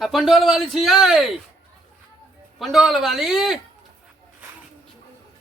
पंडोल वाली छियै पंडोल वाली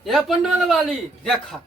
ये पंडोल वाली देखा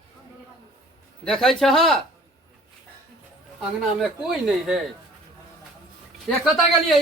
देखे छ अंगना में कोई नहीं है ये कत गलिए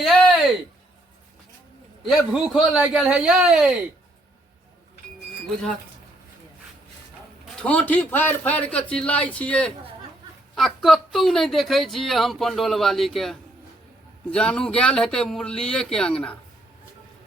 ये भूखो लग गल है ये बुझा ठोठी फाड़ फाड़ के चिल्लाई छिए आ कतू नहीं देखे छिए हम पंडोल वाली के जानू गैल हेते मुरलिए के अंगना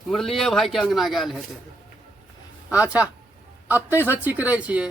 मुरलिए भाई के अंगना गैल हेते अच्छा अत्ते से चिकरे छिए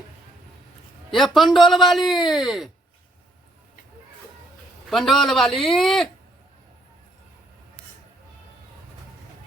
ये पंडोल वाली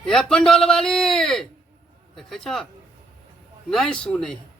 ये पंडोल वाली देखे छ नहीं सुने है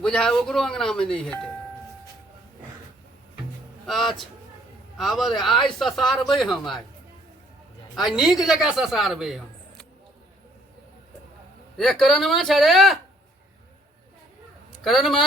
बुझा ओकरो अंगना में नहीं हेते अच्छा आब आइ ससारबे हम आइ नीक जगह ससारबे हम रे करणमा छ रे करणमा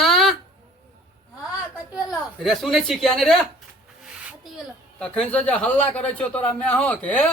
हां कतेला रे सुने छी किया ने रे कतेला तखन से जे हल्ला करे छो तोरा मेहो के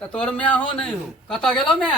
त तोर मेहो नहीं हो कत गेलो मैं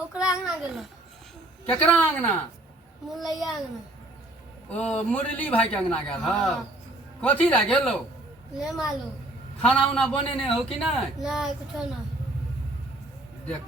ओकरा अंगना गेलो केकरा अंगना मुरलिया अंगना ओ मुरली भाई के अंगना गेल ह कथी ला गेलो ले मालूम खाना उना बने नहीं हो कि नहीं नहीं कुछ ना देख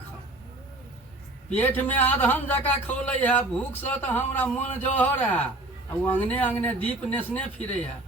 पेट में आधन जका खोले है भूख से तो हमरा मन जहर है आ वो अंगने अंगने दीप नेसने फिरे है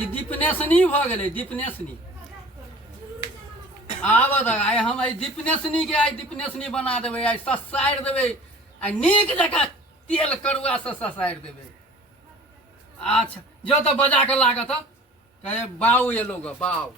ई दीप नेसनी भ गेले दीप नेसनी आब आइ हम आई दीप नेसनी के आई दीप नेसनी बना देबे आई ससार देबे आई नीक जका तेल करुआ से ससार देबे अच्छा जो तो बजा के लागत कहे बाऊ ये लोग बाऊ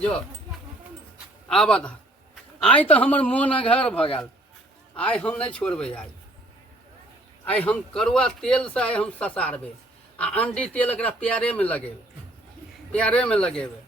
जो आबद आई तो हमर मोन घर भगल आई हम नहीं छोड़बे आई हम करुआ तेल से आई हम ससारबे आ अंडी तेल एकरा प्यारे में लगेबे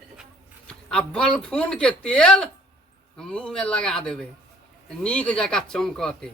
आ बलफून के तेल मुंह में लगा देबे नीक जका चमकते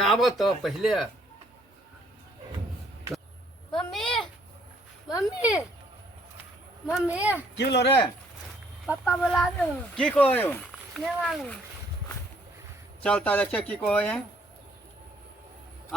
आब तो पहले मम्मी मम्मी मम्मी की बोलो रे पापा बुला दो की कहो ले मालूम चलता देखे की कहो है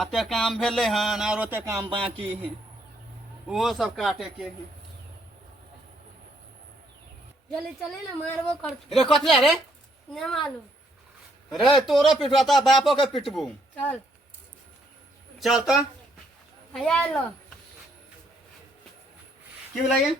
अते काम भेले हन और ओते काम बाकी है वो सब काटे के है जल्दी चले ना मारबो करते रे कथले रे ले मालूम रे तोरो पिटवाता बापो के पिटबू चल चलता आया लो की बोलाए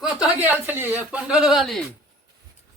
कत गेल छलिए पंडोल वाली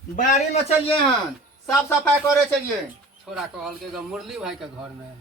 बाड़ी में चलिए हन साफ सफाई करे चलिए छोरा कहल के मुरली भाई के घर में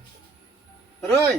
रोय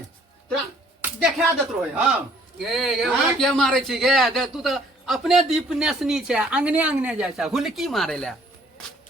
तेरा देखा देत रोय हां गे ओकरा के मारे छी गे दे तू तो अपने दीप नेसनी छै अंगने अंगने जाय छै हुलकी मारे ले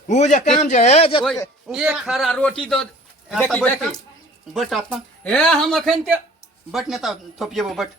वो जे काम जे है जे एक खरा रोटी दो देखी देखी बट अपन हे हम अखन ते बट ने त थोपिएबो बट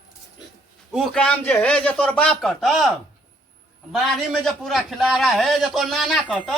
वो काम जे है जे तोर बाप करता बाड़ी में जो पूरा खिलारा है जो तोर नाना करता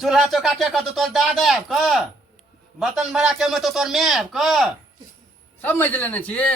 चूल्हा चौका के करता तोर दादा का बर्तन भरा के में तो तोर मैं का सब मज लेने छिए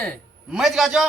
मज गा जो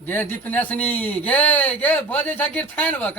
गे दीपनेसनी गे गे बजे छ गिरथान बक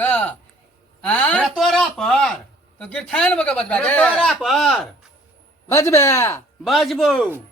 हां तोरा पर तो गिरथान बक बजबा गे तोरा पर बजबे बजबो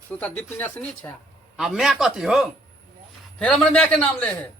तू त दीपनेसनी छ अब मैं कथी हो फिर हमर मैं के नाम ले है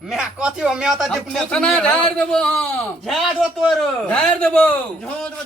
मैं कथी हो मैं त तू दीपने तना झाड़ देबो हम झाड़ दो तोरो झाड़ देबो झोड़ दो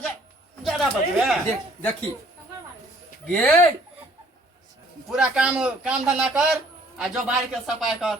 ज्यादा बजबे देख देखी गे पूरा काम काम धंधा कर आ जो बाहर के सफाई कर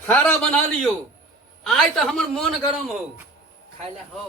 खारा बना लियो आज तो हमर मन गरम हो खाई ले हो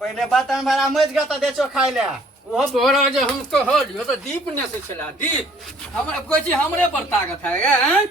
पहले बर्तन भरा मज गया तो देचो खाई ले वो बोरा जे हम कहलियो तो दीप ने से चला दीप हमरा कोई चीज हमरे पर ताकत है हैं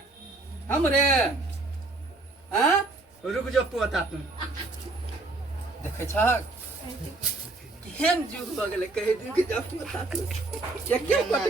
हमरे हैं रुक जो पोता तू देखे छ केहन जुग भ गेले कहि दी कि जब पोता तू के पट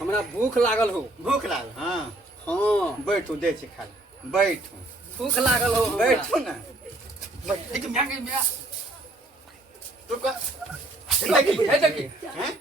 हमरा भूख लागल हो भूख लागल हाँ हां बैठू दे छी खा बैठू भूख लागल हो बैठू ना एक मांगे मैं तू का देखी हैं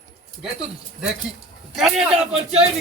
गे तू देखी कनेडा पर चढ़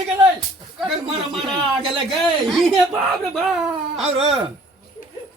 गेलै गई मरा गेले गई ये बाप रे बाप। और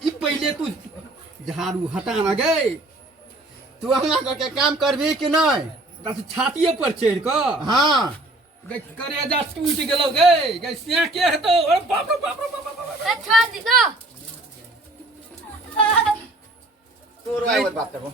ई पहले तू झाड़ू हटा ना गई, तू अंगना करके काम करबी कि नहीं? तू छातिए पर चढ़ क हाँ गई करेजा टूट गेलो गई से के हेतो। अरे बाप रे बाप रे बाप रे बाप रे। ए छोड़ दी तो तू रोए बात करबो,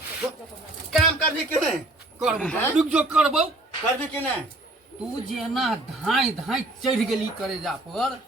काम करबी कि नहीं? करबो रुक जो करबो। करबी कि नहीं? तू जेना धाई धाई चढ़ गेली करेजा पर,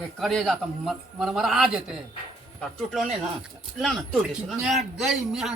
ये करेजा तो मरमरा जेते। तब टूटलो नहीं ना, ला ना तोड़ दे ना। मैं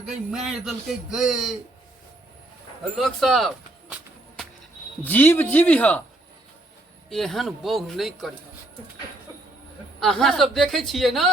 गई मार दलके गए। लोग सब जीव जीवी है, एहन बहु नहीं करी। अहाँ सब देखे छिए ना,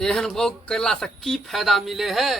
एहन बहु करला से की फायदा मिले है।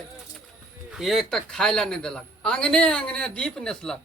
एक तक खाय ला नहीं देलक, अंगने अंगने दीप नेसलक,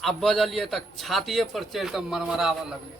अब बजलिए तक छातिए पर चढ़ कर मरमरावा लगले।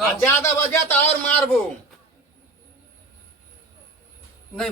आ ज्यादा बजा तो और मारबो। नहीं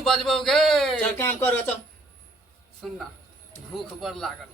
बजबो गे। चल काम कर चल। सुनना भूख बड़ लागल।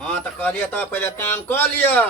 हाँ तो कहलिए तब पहले काम कर लिया,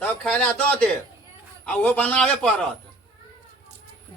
तब खाय ला दो दे, आ वो बनावे पड़त।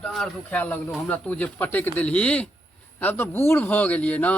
डाँर दुखाए लगलो हमरा। तू जे पटक देलही, अब तो बूढ़ भ गेलिए ना,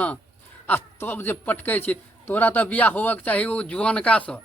आ तब जे पटकै छी। तोरा तो बियाह होबक चाही ओ जुआनका से,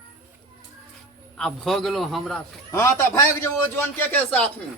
आ भ गेलो हमरा से। हाँ तो भाग जो वो जौन के साथ में।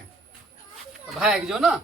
भाग जो ना,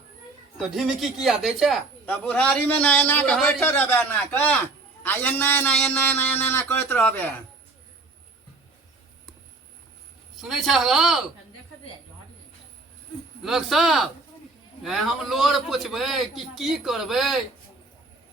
तो ढिमकी किया दे छे। तब बुढ़ारी में ना एना के बुढ़ारी- बैठल रहबे ना का, आ एना करत रहबे। सुनै छ लोग सब, हम लोर पूछबै कि की करबै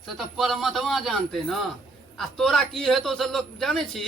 से तो परमात्मा जानते ना। आ तोरा की हेतौ से लोग जाने छी।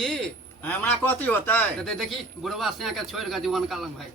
हमरा कथी होतै? कहते देखी बुढ़वा से के छोड़ के जुआन का लंग भाई,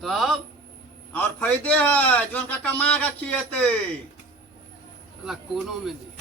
तब और फायदे है जौन का कमा के खिएते। साला कोनो में नहीं,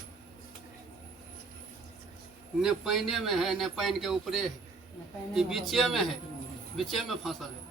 ने पानी में है ने पानी के ऊपरे है, ये बीचे में है, बीचे में फंसल है।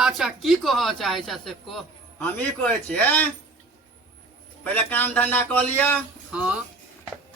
अच्छा की कह चाहे छे से को। हम ही कहै छियै पहले काम धंधा कर लिया, हाँ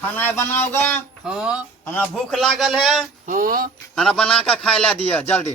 खाना बनाओगा। हाँ हमरा भूख लागल है, हाँ। हमरा बना के खाए ला दिया जल्दी।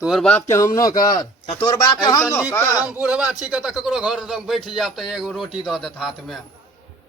तोर बाप के हम न कर। तो तोर बाप के हम ऐसा नीक कर। तो हम बूढ़वा छी के तो ककरो घर तक बैठ जाब तो एगो रोटी दऽ देत हाथ में।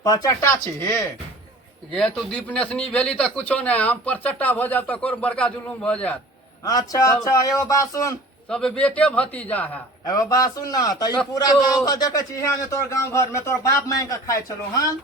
पचट्टा छी हे। गे तू दीप नेसनी भेली तो कुछो नहीं, हम परचट्टा भ जाब तो कोर बड़का जुलूम भ जात। अच्छा अच्छा एगो बात सुन, सब बेटे भतीजा है। एगो बात सुन ना, तो ई पूरा तो- गांव घर देखे छी यहाँ में तोर गांव घर में तोर बाप मांग के खाए छलो हन,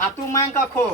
आ तू मांग के खो।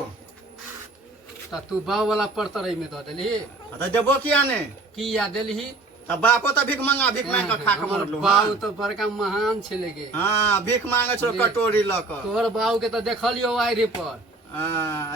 तो तू बाव वाला परतरई में दऽ देली, तो देबो किया ने? किया देलही। तब बापो तो भीख मांग के खा के हमर मरलो। बाऊ तो बड़का महान छले गे। हाँ भीख मांगे छो जी। कटोरी ल के। तोहर बाऊ के तो देखलियो आइरे पर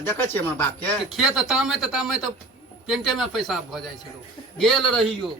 देखे छियै हमर बाप के। कि खेत तामे तो पेंटे में पैसा भ जाय छलो। गेल रहियो,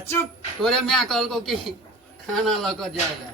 चुप। तोरे माय कहलको कि खाना ल के जाय ले,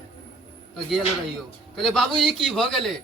तो गेल रहियो। कहले बाबू ई की भ गेले,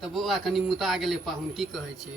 तो बौआ कनी मुता गेले पाहुन, की कहै छी।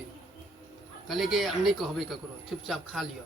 कहले कि हम नहीं कहबै ककरो, चुपचाप खा लियो।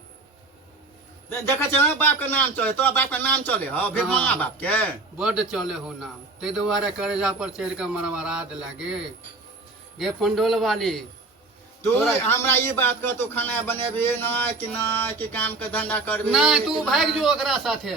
देखे छियै हमर बाप के नाम चले, तोरा बाप के नाम चले हो भीख मांगा बाप के। बड चले हो नाम, ते दुआरे करेजा पर चढ़ के मरमरा देला गे पंडोल वाली। तू हमरा ई बात कर, तू खाना बनेबी ना कि काम के धंधा करबी? नहीं तू भाग जो ओकरा साथे,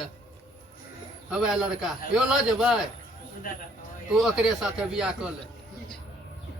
हवे लड़का यो ल जेबै, तू ओकरे साथे बियाह कर ले।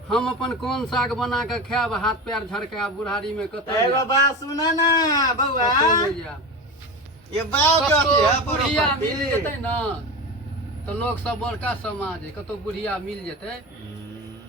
हम अपन कोन साग बना के खायब, हाथ पैर झड़का बुढ़ारी में कतौ एगो बात सुना ना बउआ, जायब। ये बात कहती है कतौ बुढ़िया मिल जेतै ना, तो लोग सब बड़का समाज है, कतौ बुढ़िया मिल जेतै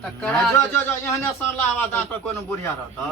तो करा जो दे- जो जो एहने सरला आवाज पर कोनो बुढ़िया रहता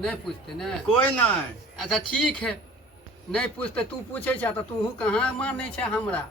नहीं पूछते ने। कोई नहीं। अच्छा ठीक है, नहीं पूछते, तू पूछे छा तो तू कहाँ माने छा हमरा।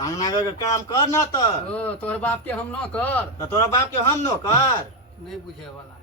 अंगना के काम कर ना तो। ओ तोहर बाप के हम न कर, तो तोरा बाप के हम नो कर। नहीं बुझे वाला।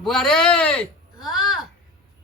बुआ रे हाँ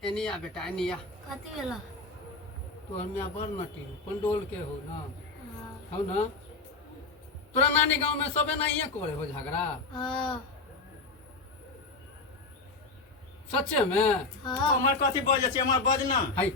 एनिया बेटा एनिया, कथी भेलो? तोहर मियाँ बड़ नटी हो, पंडोल के हो ना, हाँ हो ना। तोरा नानी गांव में सब एनाहिए करे हो झगड़ा, हाँ सच्चे में। हाँ हमर कथी बजे छी, हमर बजना हाय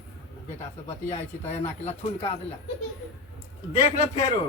बेटा से बतियाई छी तो एना के लथुनका देला। देख ले फेरो।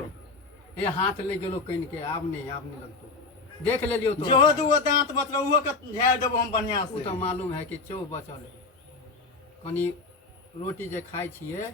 ए हाथ ले गेलो कइन के, आब नहीं लगतो। देख ले लियो तो, जेहो दुगो दांत बचलो उहो के झाड़ देबो हम बढ़िया उ से। तो मालूम है कि चौ बचल है। कनी रोटी जे खाइ छियै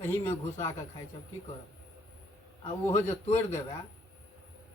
एहीमे घुसा कऽ खाइ छी, अब की करब। आ ओहो जे तोड़ि देबै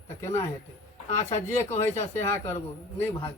तऽ केना हेतै। अच्छा जे कहै छै सएह करबो, नहि भाग।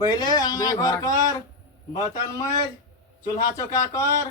पहले आना नहीं घर भाग। कर, बर्तन मज, चूल्हा चौका कर,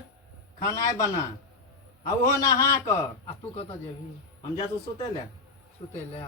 खाना बना, आ ओहो नहा कर। आ तू कतऽ जेबही? हम जा तू सुते ले। सुतै लए।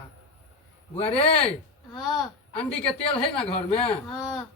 बुआरे हाँ अंडी के तेल है ना घर में, हाँ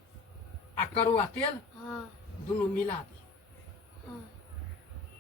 आ करुआ तेल हाँ दोनों मिला दी, हाँ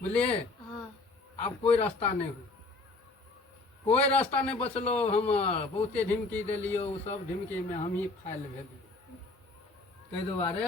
बुझलिए। हाँ अब कोई रास्ता नहीं हो, कोई रास्ता नहीं बचलो हमर। बहुते ढिमकी दिलियो, उ सब ढिमकी में हम ही फाइल भेलियो। ताहि दुआरे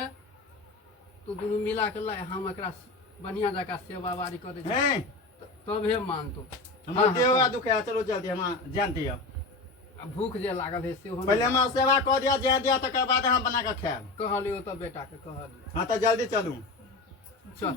तू दुनू मिला के लाए, हम एकरा बढ़िया जकाँ सेवा बारी कर दै छी, हैं तबे मानतो। हमर देहवा दुखाया, चलो जल्दी हम जान दियो। आ भूख जे लागल है सेहो पहले हम सेवा कर दिया, जान दिया, तकर बाद हम बना के खाएब। कहलियो तऽ बेटा के कहलियो। हाँ तो जल्दी चलू। चल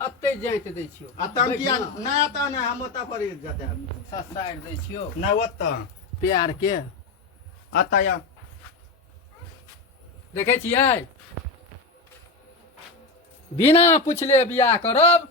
अत्ते जाइत दै छियो। आ तम किया ना तो ना हम ओतऽ पर जाते ससारि दै छियो ना ओतऽ प्यार के। अतः या देखे छियै, बिना पुछले बियाह करब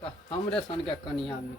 तऽ हमरे सन के कनिया मिल।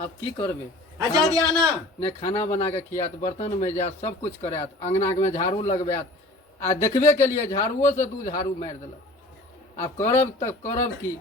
अब की करबे। आ जल्दी आना। ने खाना बना के खियात, बर्तन में जात, सब कुछ करात, अंगना में झाड़ू लगबात। आ देखबे के लिए झाड़ुओ से दू झाड़ू मारि देलक। आब करब तऽ करब की।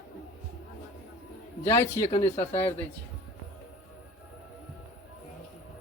जाइ छियै कनि ससारि दै छी।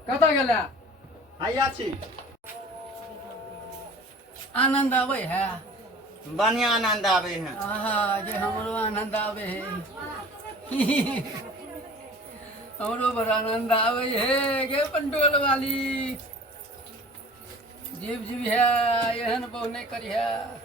कतऽ गेला? हैया छी। आनंद आबै है? बढ़िया आनंद आवे है। आहा जे हमरो आनंद आवे है। हमरो बड़ा आनंद आवे है गे पंडोल वाली। जीव जीव है, एहन बहु नहीं करी है।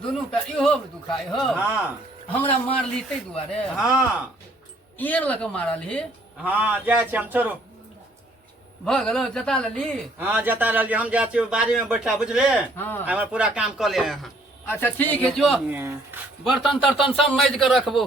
दोनों पैर इहो में दुखाई हो। हाँ हमरा मारली तै दुआरे? हाँ ईयर लक मारली? हाँ जाए छी हम, छोड़ो। भ गेलो जता लेली? हाँ जता रहलिए, हम जाए छी बाड़ी में बैठा, बुझले। हाँ। हमर पूरा काम कर ले यहाँ। अच्छा ठीक है, जो बर्तन तर्तन सब मैज के रखबो,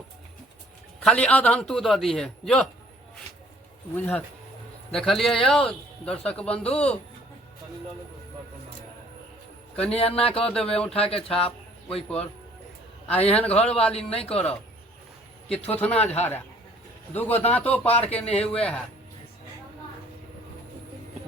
खाली आधन तू दऽ दी है जो। बुझत देखलिए यौ दर्शक बंधु, कनी एना कऽ देबै उठा के छाप ओहि पर। आ एहन घर वाली नहीं करब कि थोथना झाड़ा, दूगो दांतो पार के नहीं हुए है।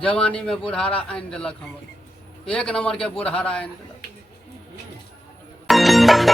जवानी में बुढ़ारा आनि देलक, हमर एक नंबर के बुढ़ारा आनि देलक।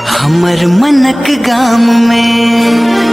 हमर मनक गाम में